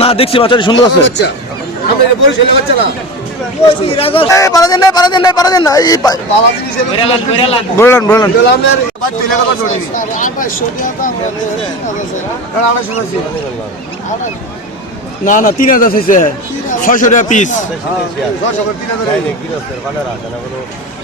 না দেখছি বাচ্চাটি সুন্দর আছে। না না 3000 চাইছে, 600 টাকা পিস।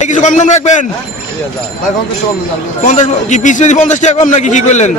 কিছু কম দাম রাখবেন? 50 কি পিস? 50 টাকা কম নাকি? কি করলেন?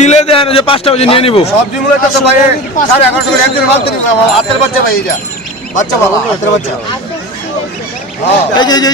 দিলে দেন যে 5টা বাজে নিয়ে নিব। সবজি মূল্য তো ভাই 1150 করে একজন মাল দিন। হাতের বাচ্চা ভাই, এটা বাচ্চা ভালো, হাতের বাচ্চা। এই যে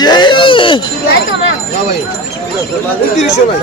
না ভাই 2900 ভাই,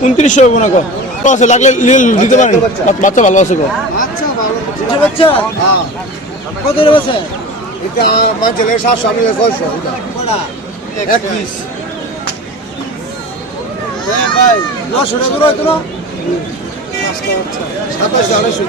2900 হবে না? কত আছে? লাগলে দিতে পারেন। বাচ্চা ভালো আছে গো। আচ্ছা ভালো বাচ্চা। হ্যাঁ কত রে বাচ্চা? এটা মাঝে 700, আমি 600 এটা বড়া এক পিস। হ্যাঁ ভাই 900 টাকা করে হইতো না? 2700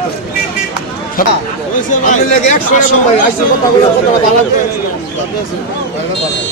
250 আমি লাগে 100 টাকা ভাই। আইসো কথা বলে কথা ভালো।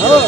হ্যালো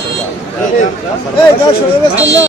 এই 900 টাকা বেচছেন না?